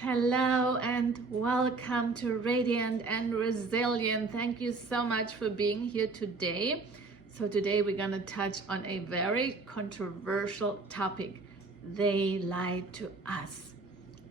Hello and welcome to Radiant and Resilient. Thank you so much for being here today. So today we're going to touch on a very controversial topic. They lied to us.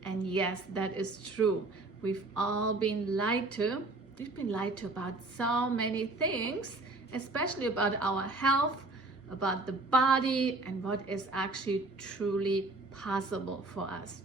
And yes, that is true. We've all been lied to. We've been lied to about so many things, especially about our health, about the body, and what is actually truly possible for us.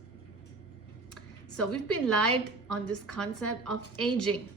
So we've been lied on this concept of aging,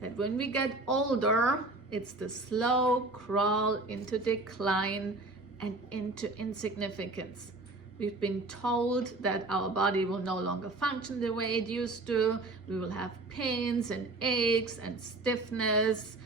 that when we get older, it's the slow crawl into decline and into insignificance. We've been told that our body will no longer function the way it used to. We will have pains and aches and stiffness,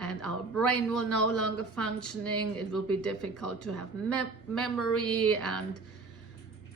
and our brain will no longer functioning. It will be difficult to have memory and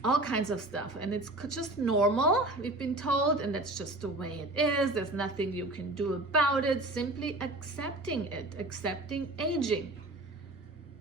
all kinds of stuff, and it's just normal, we've been told, and that's just the way it is. There's nothing you can do about it. Simply accepting it, accepting aging.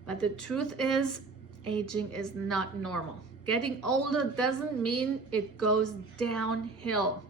But the truth is, aging is not normal. Getting older doesn't mean it goes downhill.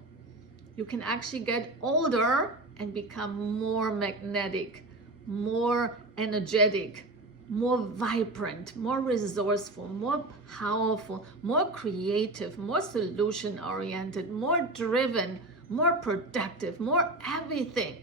You can actually get older and become more magnetic, more energetic, more vibrant, more resourceful, more powerful, more creative, more solution-oriented, more driven, more productive, more everything,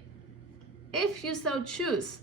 if you so choose.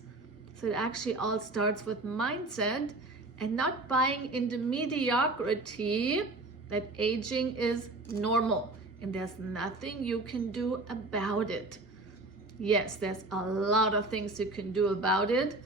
So it actually all starts with mindset and not buying into mediocrity that aging is normal and there's nothing you can do about it. Yes, there's a lot of things you can do about it.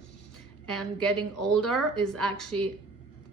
And getting older is actually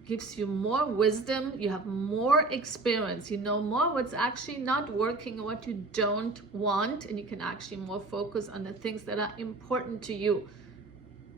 gives you more wisdom. You have more experience. You know more what's actually not working, what you don't want, and you can actually more focus on the things that are important to you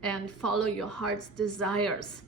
and follow your heart's desires.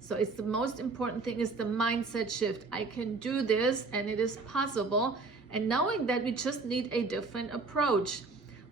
So it's the most important thing is the mindset shift. I can do this and it is possible. And knowing that we just need a different approach.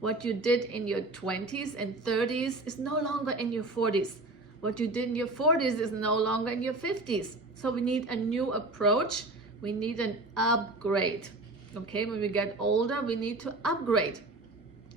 What you did in your 20s and 30s is no longer in your 40s. What you did in your 40s is no longer in your 50s. So we need a new approach. We need an upgrade. Okay, when we get older, we need to upgrade.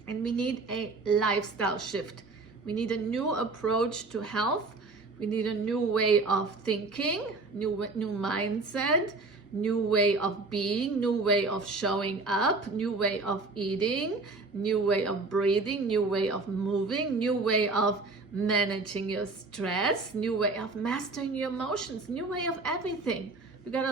And we need a lifestyle shift. We need a new approach to health. We need a new way of thinking, new mindset, new way of being, new way of showing up, new way of eating, new way of breathing, new way of moving, new way of managing your stress, new way of mastering your emotions, new way of everything. You gotta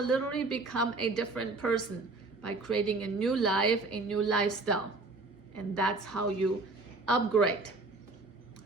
literally become a different person by creating a new life, a new lifestyle. And that's how you upgrade.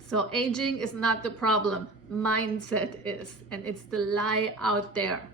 So aging is not the problem, mindset is, and it's the lie out there.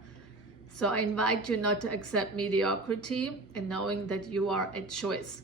So I invite you not to accept mediocrity and knowing that you are a choice.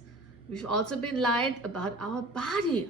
We've also been lied about our body.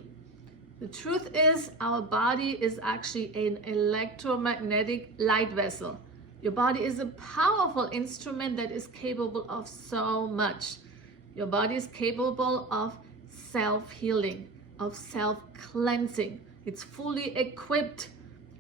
The truth is our body is actually an electromagnetic light vessel. Your body is a powerful instrument that is capable of so much. Your body is capable of self-healing, of self-cleansing. It's fully equipped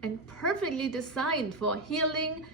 and perfectly designed for healing,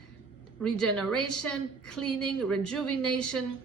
regeneration, cleaning, rejuvenation.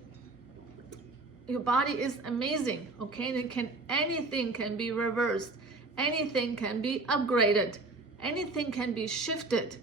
Your body is amazing, okay? And anything can be reversed. Anything can be upgraded. Anything can be shifted.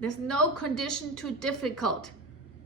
There's no condition too difficult.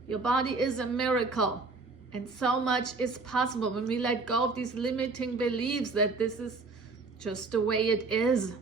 Your body is a miracle. And so much is possible when we let go of these limiting beliefs that this is just the way it is.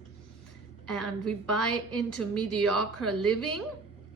And we buy into mediocre living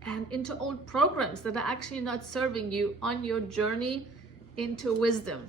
and into old programs that are actually not serving you on your journey into wisdom.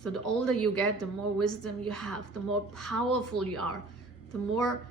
So the older you get, the more wisdom you have, the more powerful you are, the more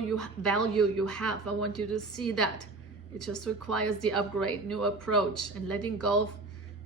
you value you have. I want you to see that. It just requires the upgrade, new approach, and letting go of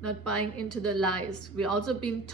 not buying into the lies. We've also been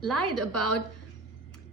lied about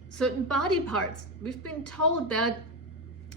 certain body parts. We've been told that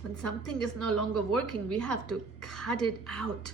when something is no longer working, we have to cut it out.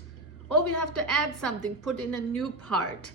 Or we have to add something, put in a new part.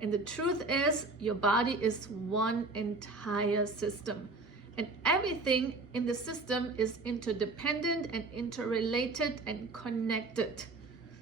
And the truth is, your body is one entire system. And everything in the system is interdependent and interrelated and connected.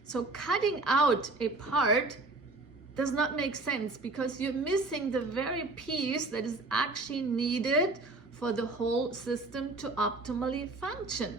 So cutting out a part does not make sense, because you're missing the very piece that is actually needed for the whole system to optimally function.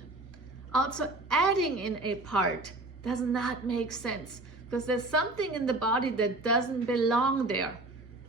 Also, adding in a part does not make sense, because there's something in the body that doesn't belong there.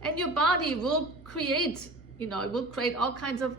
And your body will create, it will create all kinds of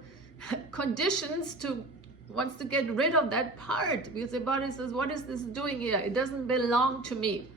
conditions wants to get rid of that part, because the body says, what is this doing here? It doesn't belong to me.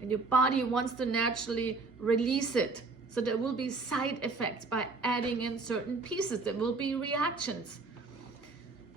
And your body wants to naturally release it. So there will be side effects by adding in certain pieces. There will be reactions.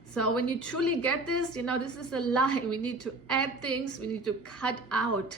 So when you truly get this, this is a lie. We need to add things. We need to cut out.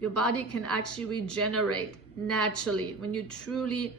Your body can actually regenerate naturally when you truly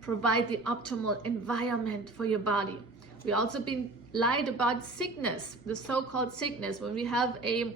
provide the optimal environment for your body. We also been lied about sickness, the so-called sickness. When we have a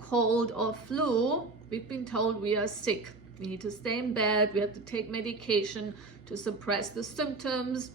cold or flu, we've been told we are sick. We need to stay in bed. We have to take medication to suppress the symptoms,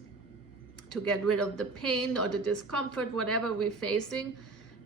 to get rid of the pain or the discomfort, whatever we're facing.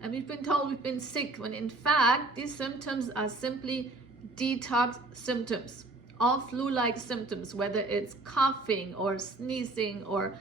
And we've been told we've been sick, when in fact, these symptoms are simply detox symptoms. All flu-like symptoms, whether it's coughing or sneezing or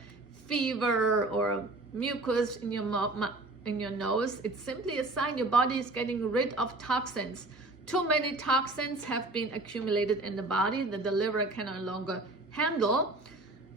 fever or mucus in your nose, it's simply a sign your body is getting rid of toxins. Too many toxins have been accumulated in the body that the liver can no longer handle.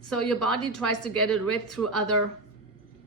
So your body tries to get it rid through other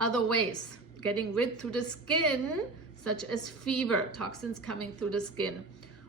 ways. Getting rid through the skin, such as fever, toxins coming through the skin,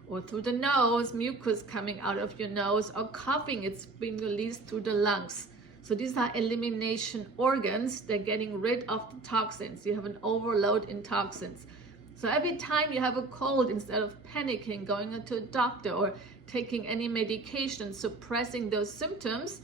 or through the nose, mucus coming out of your nose, or coughing, it's being released through the lungs. So these are elimination organs. They're getting rid of the toxins. You have an overload in toxins. So every time you have a cold, instead of panicking, going to a doctor or taking any medication, suppressing those symptoms,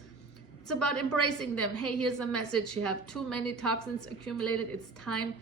it's about embracing them. Hey, here's a message. You have too many toxins accumulated. It's time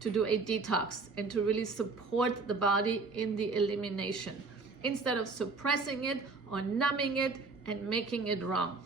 to do a detox and to really support the body in the elimination, instead of suppressing it or numbing it and making it wrong.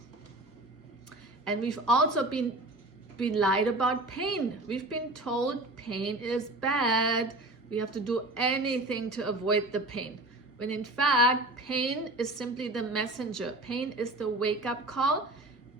And we've also been lied about pain. We've been told pain is bad. We have to do anything to avoid the pain. When in fact, pain is simply the messenger. Pain is the wake-up call.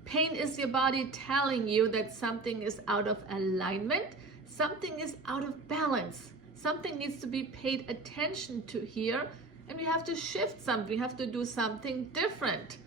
Pain is your body telling you that something is out of alignment. Something is out of balance. Something needs to be paid attention to here. And we have to shift something. We have to do something different.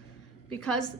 Because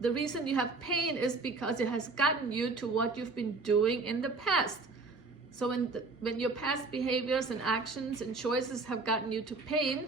the reason you have pain is because it has gotten you to what you've been doing in the past. So when your past behaviors and actions and choices have gotten you to pain,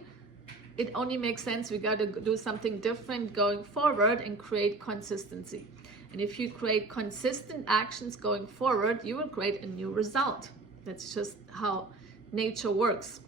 it only makes sense we got to do something different going forward and create consistency. And if you create consistent actions going forward, you will create a new result. That's just how nature works.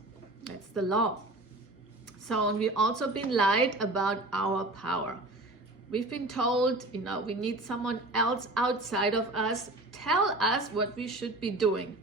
That's the law. So we've also been lied about our power. We've been told, we need someone else outside of us tell us what we should be doing.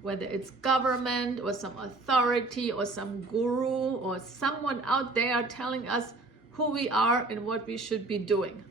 Whether it's government or some authority or some guru or someone out there telling us who we are and what we should be doing.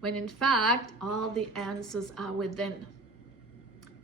When in fact, all the answers are within.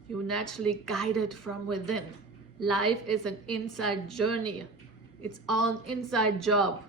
You naturally guided from within. Life is an inside journey. It's all an inside job.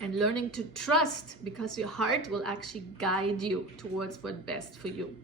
And learning to trust, because your heart will actually guide you towards what's best for you.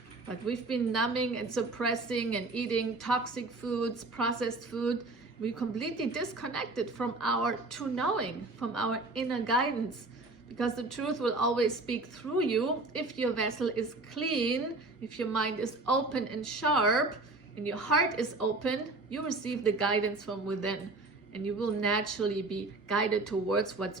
But we've been numbing and suppressing and eating toxic foods, processed food. We completely disconnected from our true knowing, from our inner guidance. Because the truth will always speak through you if your vessel is clean, if your mind is open and sharp, and your heart is open, you receive the guidance from within. And you will naturally be guided towards what's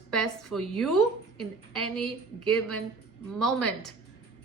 best for you in any given moment.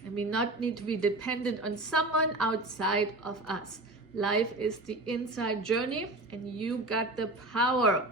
And we not need to be dependent on someone outside of us. Life is the inside journey, and you got the power.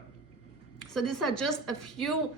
So these are just a few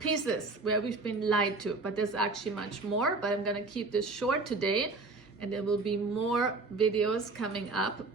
pieces where we've been lied to, but there's actually much more. But I'm going to keep this short today, and there will be more videos coming up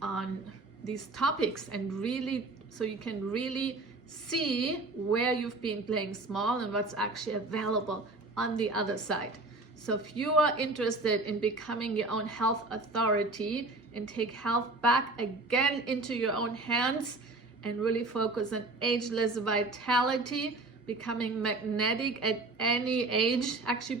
on these topics, and really, so you can really see where you've been playing small and what's actually available on the other side. So if you are interested in becoming your own health authority and take health back again into your own hands and really focus on ageless vitality, becoming magnetic at any age, actually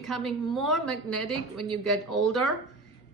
becoming more magnetic when you get older,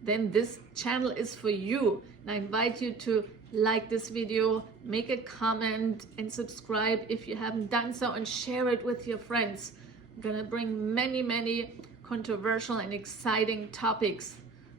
then this channel is for you. And I invite you to like this video, make a comment, and subscribe if you haven't done so, and share it with your friends. I'm gonna bring many controversial and exciting topics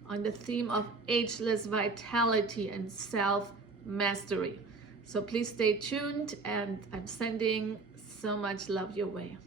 on the theme of ageless vitality and self-mastery. So please stay tuned, and I'm sending so much love your way.